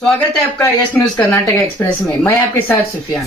स्वागत है आपका यस न्यूज कर्नाटक एक्सप्रेस में। मैं आपके साथ सुफियान।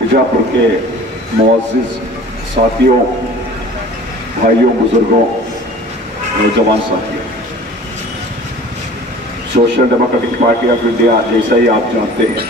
बीजापुर के मुअज़्ज़िज़ साथियों, भाइयों, बुजुर्गों, नौजवान साथियों, social democratic party of India, जैसा ही आप जानते हैं,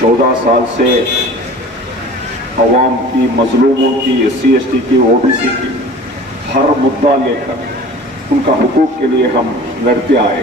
14 साल से अवाम की, मजलूमों की, SC ST की, OBC की हर मुद्दा लेकर उनका हुकूक के लिए हम लड़ते आए।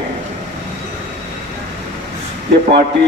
ये पार्टी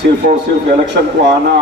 सिर्फ और सिर्फ इलेक्शन को आना,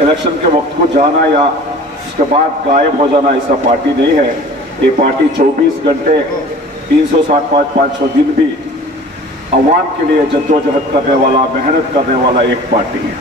इलेक्शन के वक्त को जाना या उसके बाद गायब हो जाना ऐसा पार्टी नहीं है। ये पार्टी 24 घंटे 365 दिन भी अवाम के लिए जद्दोजहद करने वाला, मेहनत करने वाला एक पार्टी है।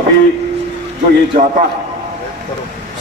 अभी जो ये जाता है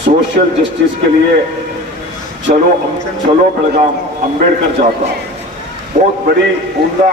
सोशल जस्टिस के लिए, चलो बेलगाम अंबेडकर जाता, बहुत बड़ी उम्दा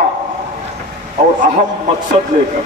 और अहम मकसद लेकर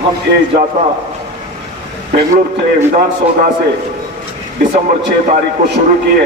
हम ये जाता बेंगलुरु के विधानसौधा से दिसंबर 6 तारीख को शुरू किए।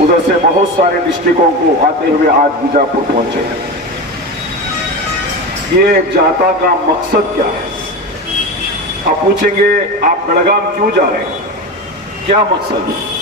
उधर से बहुत सारे डिस्ट्रिक्टों को आते हुए आज बीजापुर पहुंचे हैं। ये जाता का मकसद क्या है? आप पूछेंगे आप बेलगाम क्यों जा रहे हैं, क्या मकसद है?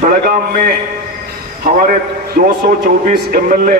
बेलगाम में हमारे 224 MLA,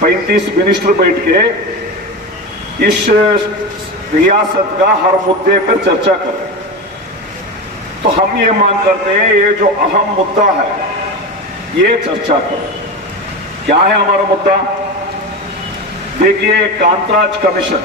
35 मिनिस्टर बैठ के इस रियासत का हर मुद्दे पर चर्चा कर रहे हैं। तो हम ये मांग करते हैं ये जो अहम मुद्दा है ये चर्चा करें। क्या है हमारा मुद्दा? देखिए, कांतराज कमीशन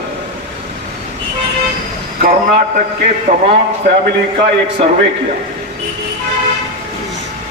कर्नाटक के तमाम फैमिली का एक सर्वे किया।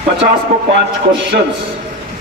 50 को 5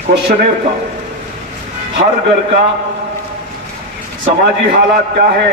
क्वेश्चनेयर था। हर घर का समाजी हालात क्या है,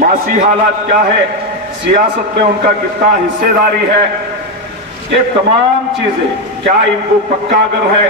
मासी हालात क्या है, सियासत में उनका कितना हिस्सेदारी है, ये तमाम चीजें, क्या इनको पक्का घर है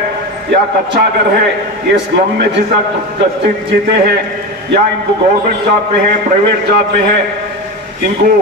या कच्चा घर है, ये स्लम में जीते हैं या इनको गवर्नमेंट जॉब में है, प्राइवेट जॉब में है, इनको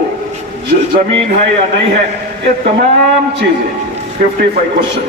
जमीन है या नहीं है, ये तमाम चीजें 55 क्वेश्चन।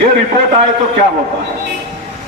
ये रिपोर्ट आए तो क्या होता है?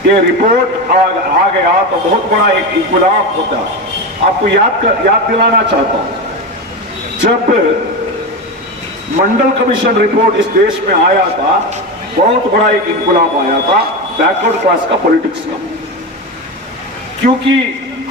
ये रिपोर्ट आ गया तो बहुत बड़ा एक इनकलाब होता है। आपको याद दिलाना चाहता हूं, जब मंडल कमीशन रिपोर्ट इस देश में आया था, बहुत बड़ा एक इनकलाब आया था बैकवर्ड क्लास का, पॉलिटिक्स का। क्योंकि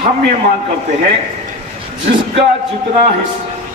हम ये मांग करते हैं जिसका जितना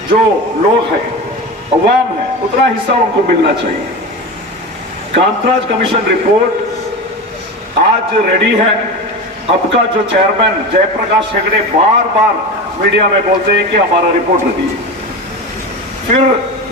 जो लोग हैं, अवाम है, उतना हिस्सा उनको मिलना चाहिए। कांतराज कमीशन रिपोर्ट आज रेडी है। अब का जो चेयरमैन जयप्रकाश हेगड़े बार बार मीडिया में बोलते हैं कि हमारा रिपोर्ट रेडी है, फिर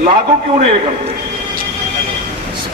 लागू क्यों नहीं करते?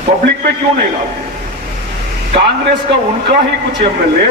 पब्लिक पे क्यों नहीं लागू? कांग्रेस का उनका ही कुछ MLA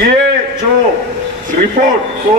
ये जो रिपोर्ट को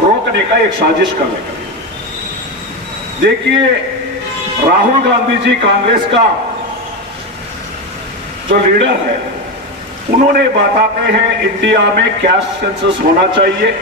रोकने का एक साजिश करने का। देखिए, राहुल गांधी जी कांग्रेस का जो लीडर है, उन्होंने बताते हैं इंडिया में कैस्ट सेंसस होना चाहिए।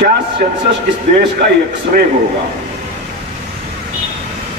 कैस्ट सेंसस इस देश का एक्सरे होगा।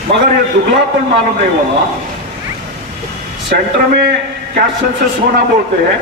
मगर ये दुगलापन मालूम नहीं हुआ। सेंटर में कैस्ट सेंसस होना बोलते हैं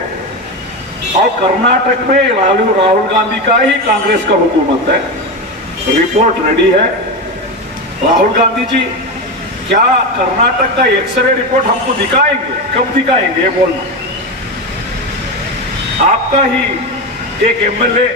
और कर्नाटक में राहुल गांधी का ही कांग्रेस का हुकूमत है। रिपोर्ट रेडी है। राहुल गांधी जी क्या कर्नाटक का एक्सरे रिपोर्ट हमको दिखाएंगे? कब दिखाएंगे ये बोलना। आपका ही एक MLA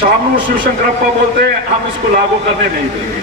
शामनूर शिवशंकरप्पा बोलते हैं हम इसको लागू करने नहीं देंगे।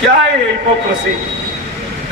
क्या है ये हिपोक्रेसी?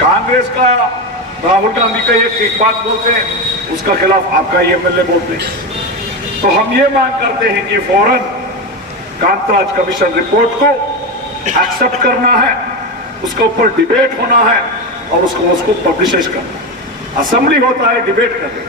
कांग्रेस का राहुल गांधी का एक बात बोलते हैं, उसका खिलाफ आपका ही MLA बोलते हैं। तो हम ये मांग करते हैं कि फौरन कांतराज कमीशन रिपोर्ट को एक्सेप्ट करना है, उसके ऊपर डिबेट होना है और उसको पब्लिश करना। असेंबली होता है डिबेट करने,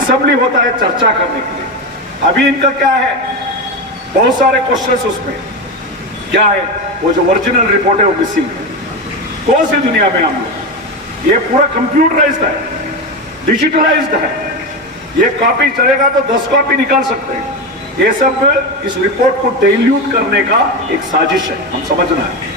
असेंबली होता है चर्चा करने के लिए। अभी इनका क्या है, बहुत सारे क्वेश्चंस उसमें क्या है, वो जो ओरिजिनल रिपोर्ट है वो मिसिंग है। कौन सी दुनिया में हम लोग? ये पूरा कंप्यूटराइज्ड है, डिजिटलाइज्ड है। ये कॉपी चलेगा तो 10 कॉपी निकाल सकते हैं। ये सब इस रिपोर्ट को डाइल्यूट करने का एक साजिश है, हम समझना है।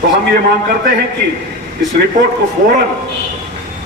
तो हम ये मांग करते हैं कि इस रिपोर्ट को फौरन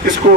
इसको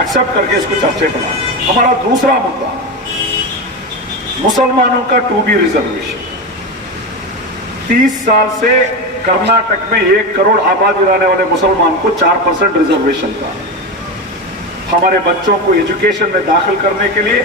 एक्सेप्ट करके इसको चर्चे पर लाए। हमारा दूसरा मुद्दा मुसलमानों का 2B रिजर्वेशन। 30 साल से कर्नाटक में 1 करोड़ आबादी रहने वाले मुसलमान को 4% रिजर्वेशन था। हमारे बच्चों को एजुकेशन में दाखिल करने के लिए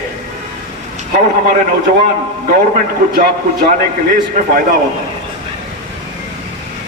और हमारे नौजवान गवर्नमेंट को जॉब को जाने के लिए इसमें फायदा होता है।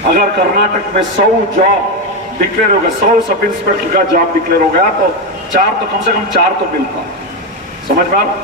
अगर कर्नाटक में 100 जॉब डिक्लेयर होगा, 100 सब इंस्पेक्टर का जॉब डिक्लेयर हो गया तो 4 तो कम से कम 4 तो मिलता। समझ में आ रहा?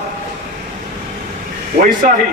वैसा ही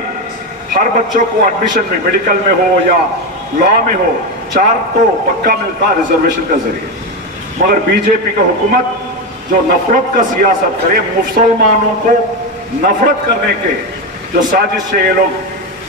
हर बच्चों को एडमिशन में मेडिकल में हो या लॉ में हो 4 तो पक्का मिलता रिजर्वेशन का जरिए। मगर बीजेपी का हुकूमत जो नफरत का सियासत करे, मुसलमानों को नफरत करने के जो साजिश से ये लोग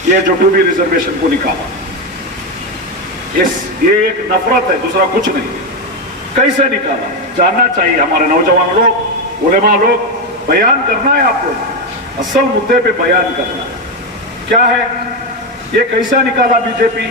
ये जो 2B रिजर्वेशन को निकाला, ये एक नफरत है, दूसरा कुछ नहीं। कैसे निकाला जानना चाहिए हमारे नौजवान लोग, उलेमा लोग। बयान करना है आपको, असल मुद्दे पे बयान करना क्या है। ये कैसा निकाला बीजेपी?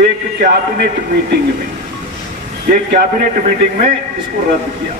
एक कैबिनेट मीटिंग में, एक कैबिनेट मीटिंग में इसको रद्द किया।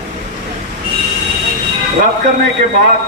रद्द करने के बाद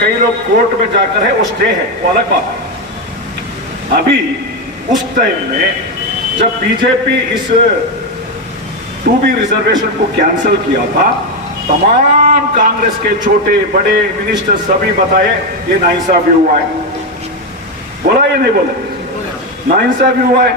कई लोग कोर्ट में जाकर है, वो स्टे है, वो अलग बात है। अभी उस टाइम में जब बीजेपी इस 2B रिजर्वेशन को कैंसिल किया था, तमाम कांग्रेस के छोटे बड़े मिनिस्टर सभी बताए ये नाइंसाफी हुआ है। बोला ये नहीं बोला? नाइंसाफी हुआ है।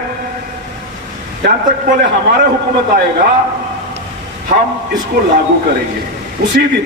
जहां तक बोले हमारा हुकूमत आएगा हम इसको लागू करेंगे। उसी दिन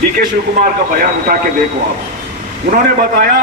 डीके शिव कुमार का बयान उठा के देखो आप, उन्होंने बताया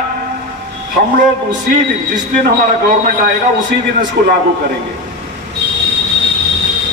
हम लोग उसी दिन, जिस दिन हमारा गवर्नमेंट आएगा उसी दिन इसको लागू करेंगे।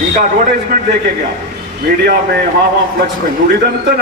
इनका एडवर्टाइजमेंट देखेंगे आप मीडिया में, हाँ फ्लक्स में ನುಡಿದಂತೆ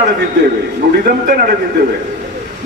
ನಡೆದಿದ್ದೇವೆ।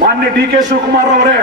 ಮಾನ್ಯ ಡಿಕೆ ಶಿವಕುಮಾರ್ ಅವರೇ,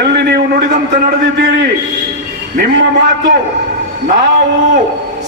ಎಲ್ಲಿ ನೀವು ನುಡಿದಂತೆ ನಡೆದಿದ್ದೀರಿ? ನಿಮ್ಮ ಮಾತು ನಾವು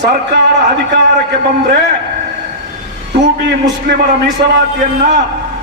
ಸರ್ಕಾರ ಅಧಿಕಾರಕ್ಕೆ ಬಂದ್ರೆ 2B ಮುಸ್ಲಿಮರ ಮೀಸಲಾತಿಯನ್ನ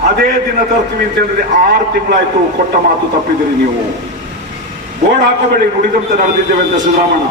ಅದೇ ದಿನ ತರ್ತೀವಿ ಅಂತ ಹೇಳಿದ್ರೆ 6 ತಿಂಗಳಾಯ್ತು, ಕೊಟ್ಟ ಮಾತು ತಪ್ಪಿದಿರಿ ನೀವು। ಬೋರ್ಡ್ ಹಾಕೋಬೇಡಿ ನುಡಿದಂತೆ ನಡೆದಿದ್ದೇವೆ ಅಂತ ಸಿದ್ದರಾಮಣ್ಣ,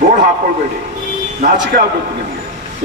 ಬೋರ್ಡ್ ಹಾಕೊಳ್ಬೇಡಿ, ನಾಚಿಕೆ ಆಗ್ಬೇಕು ನಿಮಗೆ।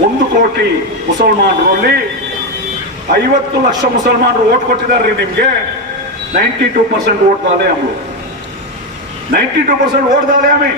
1 ಕೋಟಿ ಮುಸಲ್ಮಾನರಲ್ಲಿ 50 ಲಕ್ಷ ಮುಸಲ್ಮಾನರು ವೋಟ್ ಕೊಟ್ಟಿದ್ದಾರೆ ನಿಮ್ಗೆ। 92% वोट डाले हम लोग, 92% वोट डाले हमें।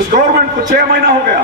इस गवर्नमेंट को 6 महीना हो गया।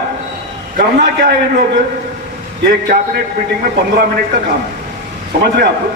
करना क्या है इन लोग? एक कैबिनेट मीटिंग में 15 मिनट का काम है, समझ रहे आप लोग?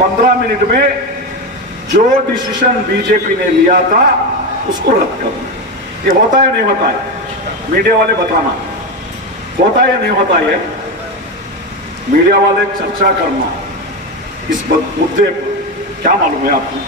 15 मिनट में जो डिसीजन बीजेपी ने लिया था उसको रद्द करना। ये होता है नहीं होता है? मीडिया वाले बताना होता है या नहीं होता है? मीडिया वाले चर्चा करना इस मुद्दे पर। क्या मालूम है आपको?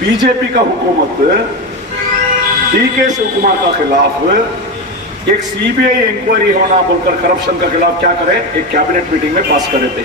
बीजेपी का हुकूमत डीके शिव कुमार का खिलाफ एक सीबीआई इंक्वायरी होना बोलकर करप्शन का खिलाफ क्या करे, एक कैबिनेट मीटिंग में पास करे थे।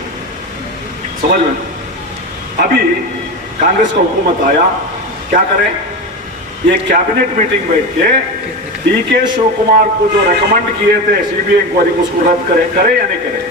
समझ में? अभी कांग्रेस का हुकूमत आया, क्या करे? ये कैबिनेट मीटिंग बैठ के डीके शिव कुमार को जो रेकमेंड किए थे सीबीआई इंक्वायरी को, उसको रद्द करे या नहीं करे?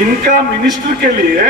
इनका मिनिस्टर के लिए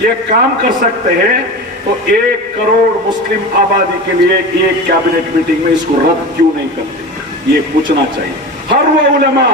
ये काम कर सकते हैं तो 1 करोड़ मुस्लिम आबादी के लिए एक कैबिनेट मीटिंग में इसको रद्द क्यों नहीं करते? ये पूछना चाहिए हर वो उलेमा,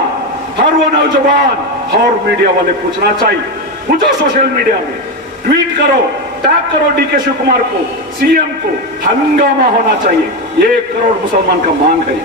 हर वो नौजवान और मीडिया वाले पूछना चाहिए। पूछो सोशल मीडिया में, ट्वीट करो, टैग करो डीके शिव कुमार को, सीएम को। हंगामा होना चाहिए। 1 करोड़ मुसलमान का मांग है।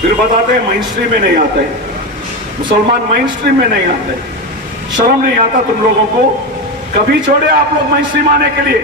फिर बताते हैं मेन स्ट्रीम में नहीं आते, मुसलमान मेन स्ट्रीम में नहीं आते। शर्म नहीं आता तुम लोगों को? कभी छोड़े आप लोग मेन स्ट्रीम आने के लिए?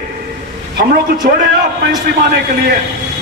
हम लोग को छोड़े आप मेन स्ट्रीम आने के लिए?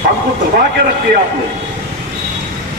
हमको दबा के रख दिया आप लोग।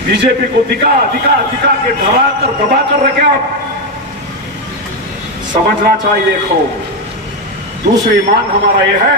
बीजेपी को दिखा के डरा कर दबा कर रखे आप। समझना चाहिए खो। दूसरी मांग हमारा यह है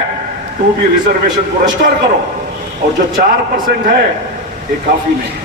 2B रिजर्वेशन को रेस्टोर करो। और जो 4% है ये काफी नहीं।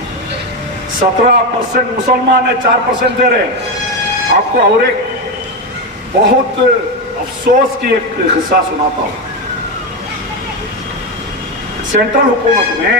17% मुसलमान है, 4% दे रहे। आपको और एक बहुत अफसोस की एक किस्सा सुनाता हूं। सेंट्रल हुकूमत ने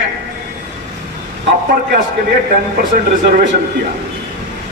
अपर कास्ट के लिए 10% रिजर्वेशन किया।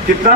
कितना?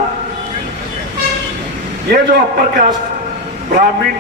ये जो अपर कास्ट ब्राह्मण,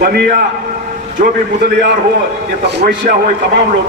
बनिया, जो भी मुदलियार हो, ये वैश्या हो, तमाम लोग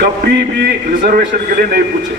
कभी भी रिजर्वेशन के लिए नहीं पूछे,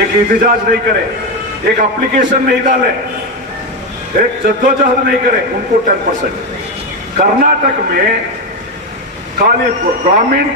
एक इhtजाज नहीं करे, एक एप्लीकेशन नहीं डाले, एक जद्दोजहद नहीं करे, उनको 10%। कर्नाटक में खाली ग्रामीण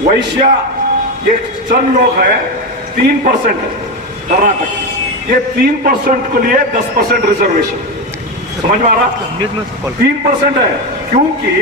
वैश्य एक चंद लोग है 3% है कर्नाटक, ये 3% के लिए 10% रिजर्वेशन, समझ में आ रहा? 3% है क्योंकि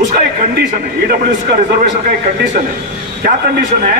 उसका एक कंडीशन है, ईडब्ल्यूएस का रिजर्वेशन का एक कंडीशन है। क्या कंडीशन है?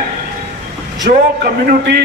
जो कम्युनिटी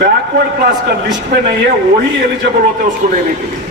बैकवर्ड क्लास का लिस्ट में नहीं है वही एलिजिबल होते हैं उसको लेने के लिए।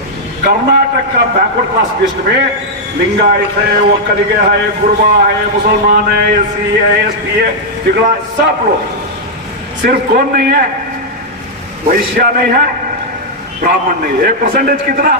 कर्नाटक का बैकवर्ड क्लास लिस्ट में लिंगायत है, वक्कलिगे है, कुर्बा है, मुसलमान है, एससी है, एसटी है, तिगड़ा, सब लोग। सिर्फ कौन नहीं है? वैश्य नहीं है, ब्राह्मण नहीं है। 1% कितना?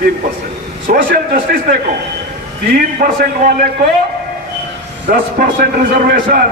3%। सोशल जस्टिस देखो, 3% वाले को 10% रिजर्वेशन,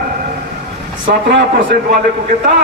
17% वाले को कितना?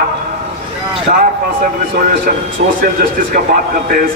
4% रिजर्वेशन। सोशल जस्टिस का बात करते हैं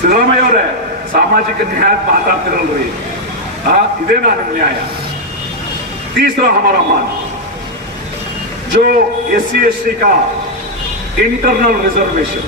ಸಿದ್ದರಾಮಯ್ಯ ಅವರೇ, सामाजिक न्याय माताಡ್ತಿರಲ್ रही इधे ना न्याय। तीसरा हमारा मान, जो SC ST का इंटरनल रिजर्वेशन,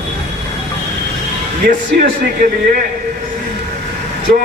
SC ST के लिए जो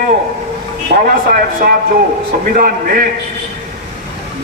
बाबा साहेब साहब जो संविधान में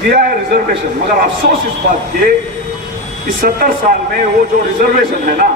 दिया है रिजर्वेशन, मगर अफसोस इस बात के इस 70 साल में वो जो रिजर्वेशन है ना,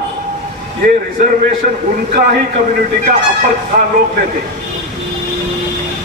ये रिजर्वेशन उनका ही कम्युनिटी का अपर लोग लेते,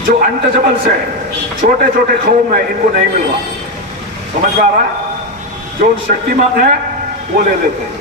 जो अनटचेबल्स है, छोटे छोटे कौम है, इनको नहीं मिल रहा, समझ में आ रहा है? जो शक्तिमान है वो ले लेते हैं,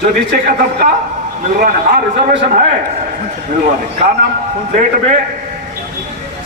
जो नीचे का तबका मिल रहा है। हाँ रिजर्वेशन है, मिल रहा है। खाना प्लेट में,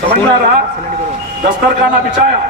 समझ में आ रहा? दस्तर खाना बिछाया,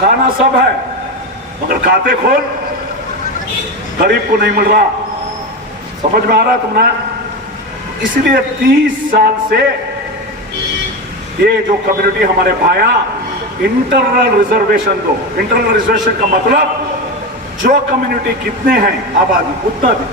खाना सब है, मगर खाते खोल गरीब को नहीं मिल रहा, समझ में आ रहा है तुमने? इसलिए 30 साल से ये जो कम्युनिटी हमारे भाया इंटरनल रिजर्वेशन दो। इंटरनल रिजर्वेशन का मतलब जो कम्युनिटी कितने हैं आबादी उतना भी।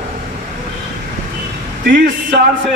30 साल से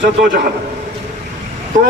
जद्दोजहद, तो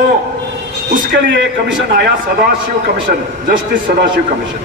उसके लिए एक कमीशन आया, Sadashiv commission, justice Sadashiv commission.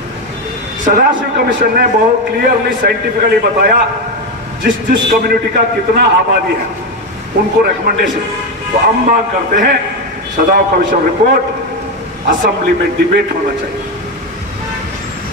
Sadashiv commission ने बहुत क्लियरली साइंटिफिकली बताया जिस जिस कम्युनिटी का कितना आबादी है उनको रिकमेंडेशन। तो हम मांग करते हैं सदाशिव कमीशन रिपोर्ट असेंबली में डिबेट होना चाहिए।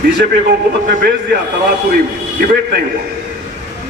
बीजेपी को हुकूमत में भेज दिया तरातुरी में, डिबेट नहीं हुआ।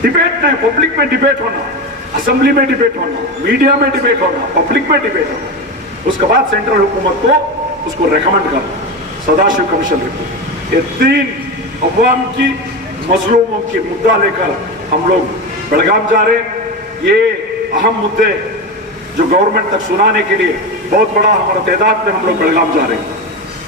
डिबेट नहीं, पब्लिक में डिबेट होना, असेंबली में डिबेट होना, मीडिया में डिबेट होना, पब्लिक में डिबेट होना, उसके बाद सेंट्रल हुकूमत को उसको रेकमेंड करना सदाशिव कमीशन रिपोर्ट। ये 3 अवाम की मजलूमों की मुद्दा लेकर हम लोग बेलगाम जा रहे हैं। ये अहम मुद्दे जो गवर्नमेंट तक सुनाने के लिए बहुत बड़ा हमारा तादाद में हम लोग बेलगाम जा रहे हैं।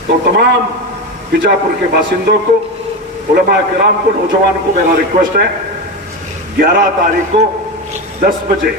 तो तमाम बीजापुर के बासिंदों को, उलमा किराम को, नौजवानों को मेरा रिक्वेस्ट है, 11 तारीख को 10 बजे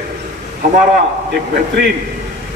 हमारा एक बेहतरीन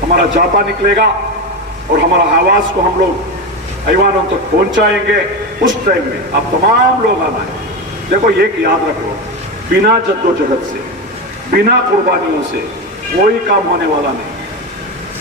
हमारा जाता निकलेगा और हमारा आवाज को हम लोग ऐवानों तक पहुंचाएंगे। उस टाइम में आप तमाम लोग आना है। देखो एक याद रखो, बिना जद्दोजहद से, बिना कुर्बानियों से कोई काम होने वाला नहीं।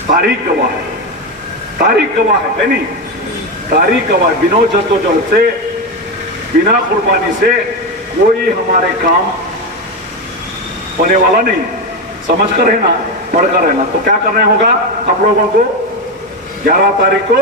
तारीख गवाह है, तारीख गवाह है नहीं, तारीख गवाह है। बिना जद्दोजहद से, बिना कुर्बानी से कोई हमारे काम होने वाला नहीं। समझ कर रहना, पढ़कर रहना। तो क्या करना होगा आप लोगों को? 11 तारीख को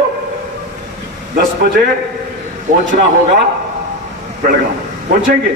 10 बजे पहुंचना होगा बेलगाम। पहुंचेंगे?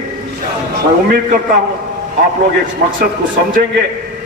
मैं उम्मीद करता हूं आप लोग एक मकसद को समझेंगे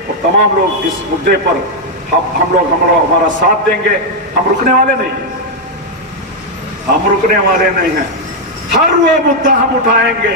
और तमाम लोग इस मुद्दे पर हम लोग हमारा साथ देंगे। हम रुकने वाले नहीं हैं, हम रुकने वाले नहीं हैं। हर वो मुद्दा हम उठाएंगे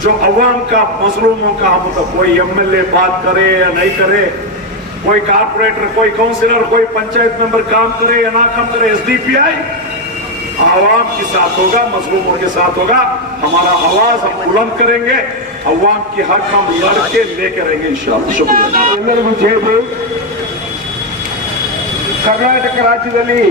जो अवाम का, मजलूमों का। हम तो कोई MLA बात करे या नहीं करे, कोई कारपोरेटर, कोई काउंसिलर, कोई पंचायत मेंबर काम करे या ना काम करे, SDPI आवाम के साथ होगा, मजलूमों के साथ होगा। हमारा आवाज हम बुलंद करेंगे, अवाम की हक हम लड़के लेके रहेंगे इंशाअल्लाह। शुक्रिया। ಎಲ್ಲರಿಗೂ ಜಯದು। ಕರ್ನಾಟಕ ರಾಜ್ಯದಲ್ಲಿ,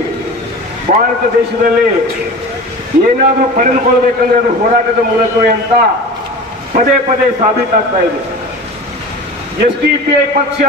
ಭಾರತ ದೇಶದಲ್ಲಿ ಏನಾದರೂ ಪಡೆದುಕೊಳ್ಳಬೇಕಂದ್ರೆ ಅದು ಹೋರಾಟದ ಮೂಲಕವೇ ಅಂತ ಪದೇ ಪದೇ ಸಾಬೀತಾಗ್ತಾ ಇದೆ. SDPI ಪಕ್ಷ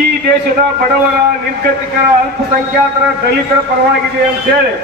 ಈ ದೇಶದ ಬಡವರ, ನಿರ್ಗತಿಕರ, ಅಲ್ಪಸಂಖ್ಯಾತರ, ದಲಿತರ ಪರವಾಗಿದೆ ಅಂತ ಹೇಳಿ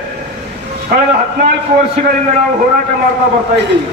ಕಳೆದ 14 ವರ್ಷಗಳಿಂದ ನಾವು ಹೋರಾಟ ಮಾಡ್ತಾ ಬರ್ತಾ ಇದ್ದೀವಿ.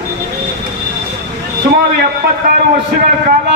ಸುಮಾರು 76 ವರ್ಷಗಳ ಕಾಲ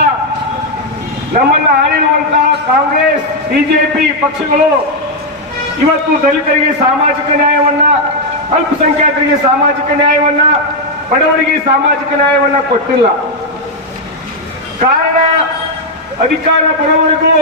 ನಮ್ಮನ್ನ ಆಳಿರುವಂತಹ ಕಾಂಗ್ರೆಸ್, ಬಿಜೆಪಿ ಪಕ್ಷಗಳು ಇವತ್ತು ದಲಿತರಿಗೆ ಸಾಮಾಜಿಕ ನ್ಯಾಯವನ್ನ, ಅಲ್ಪಸಂಖ್ಯಾತರಿಗೆ ಸಾಮಾಜಿಕ ನ್ಯಾಯವನ್ನ, ಬಡವರಿಗೆ ಸಾಮಾಜಿಕ ನ್ಯಾಯವನ್ನ ಕೊಟ್ಟಿಲ್ಲ. ಕಾರಣ ಅಧಿಕಾರ ಬರೋವರೆಗೂ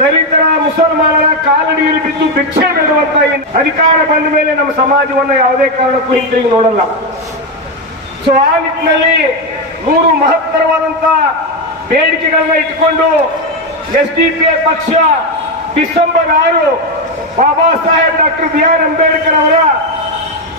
ದಲಿತರ, ಮುಸಲ್ಮಾನರ ಕಾಲಡಿಯಲ್ಲಿ ಬಿದ್ದು ಭಿಕ್ಷೆ ಬೇಡುವಂತ ಅಧಿಕಾರ ಬಂದ ಮೇಲೆ ನಮ್ಮ ಸಮಾಜವನ್ನು ಯಾವುದೇ ಕಾರಣಕ್ಕೂ ಹಿಂತಿರುಗಿ ನೋಡಲ್ಲ. ಸೊ ಆ ನಿಟ್ಟಿನಲ್ಲಿ 3 ಮಹತ್ತರವಾದಂತ ಬೇಡಿಕೆಗಳನ್ನ ಇಟ್ಟುಕೊಂಡು ಎಸ್ಡಿಪಿಐ ಪಕ್ಷ December 6 Baba Saheb doctor BR Ambedkar ಅವರ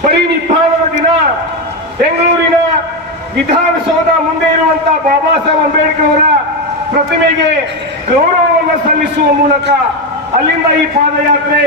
ಪರಿನಿಬ್ಬಾನದ ದಿನ ಬೆಂಗಳೂರಿನ ವಿಧಾನಸೌಧ ಮುಂದೆ ಇರುವಂತಹ ಬಾಬಾ ಸಾಹೇಬ್ ಅಂಬೇಡ್ಕರ್ ಅವರ ಪ್ರತಿಮೆಗೆ ಗೌರವವನ್ನು ಸಲ್ಲಿಸುವ ಮೂಲಕ ಅಲ್ಲಿಂದ ಈ ಪಾದಯಾತ್ರೆ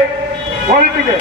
ಹೊರಟಿದೆ.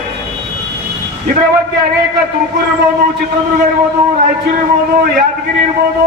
ಇದರ ಮಧ್ಯೆ ಅನೇಕ ತುಮಕೂರು ಇರ್ಬೋದು, ಚಿತ್ರದುರ್ಗ ಇರ್ಬೋದು, ರಾಯಚೂರು ಇರ್ಬೋದು, ಯಾದಗಿರಿ ಇರ್ಬೋದು,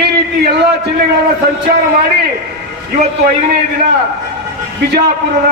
ಈ ರೀತಿ ಎಲ್ಲಾ ಜಿಲ್ಲೆಗಳನ್ನ ಸಂಚಾರ ಮಾಡಿ ಇವತ್ತು 5ನೇ ದಿನ ಬಿಜಾಪುರದ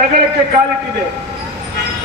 ನಗರಕ್ಕೆ ಕಾಲಿಟ್ಟಿದೆ.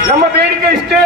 ನಮ್ಮ ಬೇಡಿಕೆ ಇಷ್ಟೇ,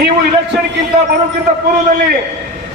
ನೀವು ಇಲೆಕ್ಷನ್ಗಿಂತ ಬರೋಕ್ಕಿಂತ ಪೂರ್ವದಲ್ಲಿ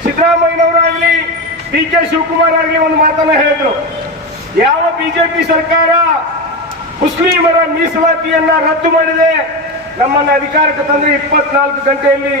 ಸಿದ್ದರಾಮಯ್ಯನವರಾಗಲಿ, DK ಶಿವಕುಮಾರ್ ಆಗಲಿ ಒಂದು ಮಾತನ್ನ ಹೇಳಿದ್ರು. ಯಾವ ಬಿಜೆಪಿ ಸರ್ಕಾರ ಮುಸ್ಲಿಮರ ಮೀಸಲಾತಿಯನ್ನ ರದ್ದು ಮಾಡಿದೆ, ನಮ್ಮನ್ನ ಅಧಿಕಾರಕ್ಕೆ ತಂದ್ರೆ 24 ಗಂಟೆಯಲ್ಲಿ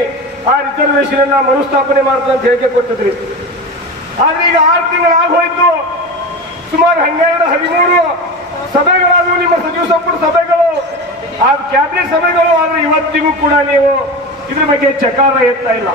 ಆ ರಿಸರ್ವೇಶನ್ ಅನ್ನ ಮರುಸ್ಥಾಪನೆ ಮಾಡ್ತಾರೆ ಅಂತ ಹೇಳಿಕೆ ಕೊಟ್ಟಿದ್ರಿ. ಆದ್ರೆ ಈಗ 6 ತಿಂಗಳು ಆಗೋಯ್ತು. ಸುಮಾರು 12-13 ಸಭೆಗಳಾದವು, ನಿಮ್ಮ ಸಚಿವ ಸಂಪುಟ ಸಭೆಗಳು, ಆ ಕ್ಯಾಬಿನೆಟ್ ಸಭೆಗಳು. ಆದ್ರೆ ಇವತ್ತಿಗೂ ಕೂಡ ನೀವು ಇದ್ರ ಬಗ್ಗೆ ಚಕಾರ ಎತ್ತಾ ಇಲ್ಲ.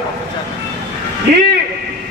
ಈ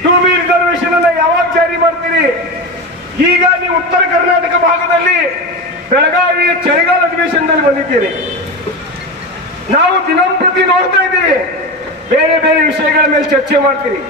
2B ರಿಸರ್ವೇಶನ್ ಅನ್ನ ಯಾವಾಗ ಜಾರಿ ಮಾಡ್ತೀರಿ? ಈಗ ನೀವು ಉತ್ತರ ಕರ್ನಾಟಕ ಭಾಗದಲ್ಲಿ ಬೆಳಗಾವಿಯ ಚಳಿಗಾಲ ಅಧಿವೇಶನದಲ್ಲಿ ಬಂದಿದ್ದೀರಿ. ನಾವು ದಿನಂಪ್ರತಿ ನೋಡ್ತಾ ಇದ್ದೀವಿ, ಬೇರೆ ಬೇರೆ ವಿಷಯಗಳ ಮೇಲೆ ಚರ್ಚೆ ಮಾಡ್ತೀರಿ.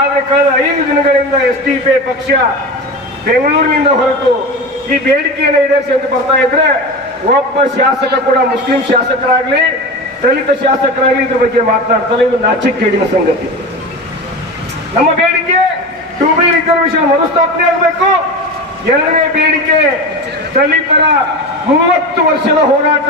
ಆದ್ರೆ ಕಳೆದ 5 ದಿನಗಳಿಂದ ಎಸ್ಡಿಪಿಐ ಪಕ್ಷ ಬೆಂಗಳೂರಿನಿಂದ ಹೊರಟು ಈ ಬೇಡಿಕೆಯನ್ನು ಈಡೇರಿಸಿ ಅಂತ ಬರ್ತಾ ಇದ್ರೆ ಒಬ್ಬ ಶಾಸಕ ಕೂಡ, ಮುಸ್ಲಿಂ ಶಾಸಕರಾಗ್ಲಿ, ದಲಿತ ಶಾಸಕರಾಗ್ಲಿ ಇದ್ರ ಬಗ್ಗೆ ಮಾತನಾಡ್ತಾರೆ. ಇದು ನಾಚಿಕೆಗೇಡಿನ ಸಂಗತಿ. ನಮ್ಮ ಬೇಡಿಕೆ 2B ರಿಸರ್ವೇಶನ್ ಮರುಸ್ಥಾಪನೆ ಆಗಬೇಕು. 2ನೇ ಬೇಡಿಕೆ ದಲಿತರ 30 ವರ್ಷದ ಹೋರಾಟ,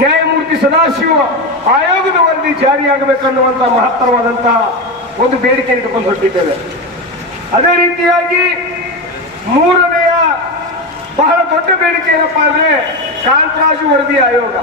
ನ್ಯಾಯಮೂರ್ತಿ ಸದಾಶಿವ ಆಯೋಗದ ವರದಿ ಜಾರಿಯಾಗಬೇಕನ್ನುವಂತಹ ಮಹತ್ತರವಾದಂತಹ ಒಂದು ಬೇಡಿಕೆ ಇಟ್ಟುಕೊಂಡು ಹೊರಟಿದ್ದೇವೆ. ಅದೇ ರೀತಿಯಾಗಿ 3ನೇಯ ಬಹಳ ದೊಡ್ಡ ಬೇಡಿಕೆ ಏನಪ್ಪಾ ಅಂದ್ರೆ ಕಾಂತರಾಜು ವರದಿ ಆಯೋಗ.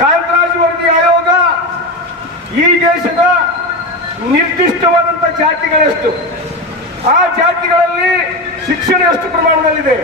ಕಾಂತರಾಜು ವರದಿ ಆಯೋಗ ಈ ದೇಶದ ನಿರ್ದಿಷ್ಟವಾದಂತ ಜಾತಿಗಳೆಷ್ಟು, ಆ ಜಾತಿಗಳಲ್ಲಿ ಶಿಕ್ಷಣ ಎಷ್ಟು ಪ್ರಮಾಣದಲ್ಲಿದೆ,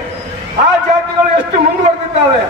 ಆ ಜಾತಿಗಳು ಎಷ್ಟು ಮುಂದುವರೆದಿದ್ದಾವೆ,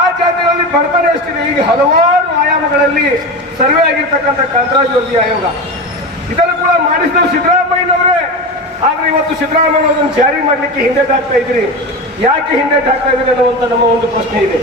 ಆ ಜಾತಿಗಳಲ್ಲಿ ಬಡತನ ಎಷ್ಟಿದೆ, ಹೀಗೆ ಹಲವಾರು ಆಯಾಮಗಳಲ್ಲಿ ಸರ್ವೆ ಆಗಿರ್ತಕ್ಕಂಥ ಕಾಂತರಾಜು ವರದಿ ಆಯೋಗ. ಇದನ್ನು ಕೂಡ ಮಾಡಿಸಿದ ಸಿದ್ದರಾಮಯ್ಯನವರೇ. ಆದ್ರೆ ಇವತ್ತು ಸಿದ್ದರಾಮಯ್ಯನವರನ್ನು ಜಾರಿ ಮಾಡಲಿಕ್ಕೆ ಹಿಂದೇಟಾಗ್ತಾ ಇದ್ರಿ. ಯಾಕೆ ಹಿಂದೇಟಾಗ್ತಾ ಇದ್ರಿ ಅನ್ನುವಂತ ನಮ್ಮ ಒಂದು ಪ್ರಶ್ನೆ ಇದೆ.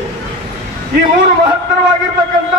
ಈ 3 ಮಹತ್ತರವಾಗಿರ್ತಕ್ಕಂಥ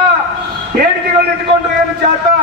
ಬೇಡಿಕೆಗಳನ್ನ ಇಟ್ಟುಕೊಂಡು ಏನು ಜಾಥಾ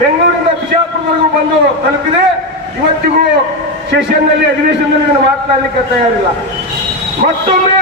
ಬೆಂಗಳೂರಿನಿಂದ ಬಿಜಾಪುರವರೆಗೂ ಬಂದು ತಲುಪಿದೆ. ಇವತ್ತಿಗೂ ಸೆಷನ್ನಲ್ಲಿ, ಅಧಿವೇಶನದಲ್ಲಿ ನಾನು ಮಾತನಾಡಲಿಕ್ಕೆ ತಯಾರಿಲ್ಲ. ಮತ್ತೊಮ್ಮೆ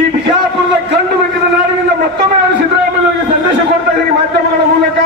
ಈ ಬಿಜಾಪುರದ ಗಂಡು ಬೆಟ್ಟದ ನಾಡಿನಿಂದ ಮತ್ತೊಮ್ಮೆ ನಾನು ಸಿದ್ದರಾಮಯ್ಯನವರಿಗೆ ಸಂದೇಶ ಕೊಡ್ತಾ ಇದ್ದೀನಿ ಮಾಧ್ಯಮಗಳ ಮೂಲಕ.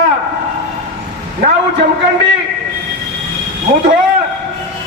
ನಾವು ಜಮಖಂಡಿ,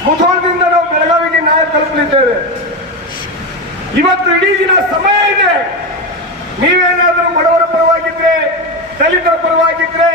ಮುಧೋಳದಿಂದ ನಾವು ಬೆಳಗಾವಿಗೆ ನಾಳೆ ತಲುಪಲಿದ್ದೇವೆ. ಇವತ್ತು ಇಡೀ ದಿನ ಸಮಯ ಇದೆ. ನೀವೇನಾದರೂ ಬಡವರ ಪರವಾಗಿದ್ರೆ, ದಲಿತರ ಪರವಾಗಿದ್ರೆ,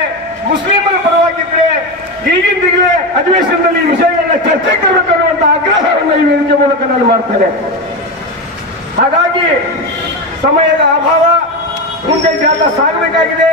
ಮುಸ್ಲಿಮರ ಪರವಾಗಿದ್ರೆ ಈಗಿಂದೀಗಲೇ ಅಧಿವೇಶನದಲ್ಲಿ ಈ ವಿಷಯಗಳನ್ನ ಚರ್ಚೆ ಮಾಡಬೇಕನ್ನುವಂತ ಆಗ್ರಹವನ್ನು ಈ ವೇದಿಕೆ ಮೂಲಕ ನಾನು ಮಾಡ್ತೇನೆ. ಹಾಗಾಗಿ ಸಮಯದ ಅಭಾವ, ಮುಂದೆ ಜಾಥಾ ಸಾಗಬೇಕಾಗಿದೆ.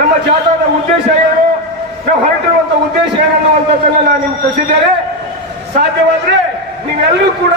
ನಮ್ಮ ಜಾಥಾದ ಉದ್ದೇಶ ಏನು, ನಾವು ಹೊರಟಿರುವಂತಹ ಉದ್ದೇಶ ಏನನ್ನುವಂಥದ್ದನ್ನು ನಾನು ನಿಮ್ಗೆ ತಿಳಿಸಿದ್ದೇನೆ. ಸಾಧ್ಯವಾದ್ರೆ ನೀವೆಲ್ಲರೂ ಕೂಡ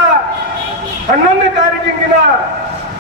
11ನೇ ತಾರೀಕಿನ ದಿನ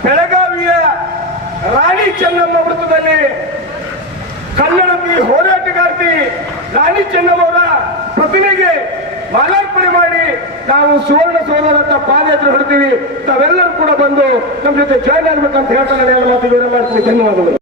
ಬೆಳಗಾವಿಯ ರಾಣಿ ಚೆನ್ನಮ್ಮ ವೃತ್ತದಲ್ಲಿ ಕನ್ನಡತಿ ಹೋರಾಟಗಾರ್ತಿ ರಾಣಿ ಚೆನ್ನಮ್ಮವರ ಪ್ರತಿಮೆಗೆ ಮಾಲಾರ್ಪಣೆ ಮಾಡಿ ನಾವು ಸುವರ್ಣ ಸೌಧದಂತ ಪಾದಯಾತ್ರೆ ಹೊರಡ್ತೀವಿ. ತಾವೆಲ್ಲರೂ ಕೂಡ ಬಂದು ನಮ್ಮ ಜೊತೆ ಜಾಯ್ನ್ ಆಗ್ಬೇಕಂತ ಹೇಳ್ತಾ ನಾನು ಮಾತು ಮಾಡ್ತೀನಿ. ಧನ್ಯವಾದಗಳು.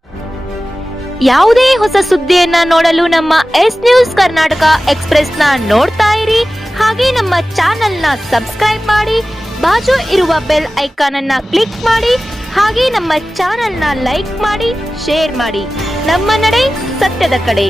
ಯಾವುದೇ ಹೊಸ ಸುದ್ದಿಯನ್ನ ನೋಡಲು ನಮ್ಮ ಎಸ್ ನ್ಯೂಸ್ ಕರ್ನಾಟಕ ಎಕ್ಸ್‌ಪ್ರೆಸ್ ನ ನೋಡ್ತಾ ಇರಿ. ಹಾಗೆ ನಮ್ಮ ಚಾನೆಲ್ ನ ಸಬ್ಸ್ಕ್ರೈಬ್ ಮಾಡಿ, ಬಾಜು ಇರುವ ಬೆಲ್ ಐಕಾನ್ ಅನ್ನ ಕ್ಲಿಕ್ ಮಾಡಿ. ಹಾಗೆ ನಮ್ಮ ಚಾನೆಲ್ ನ ಲೈಕ್ ಮಾಡಿ, ಶೇರ್ ಮಾಡಿ. ನಮ್ಮ ನಡೆ ಸತ್ಯದ ಕಡೆ.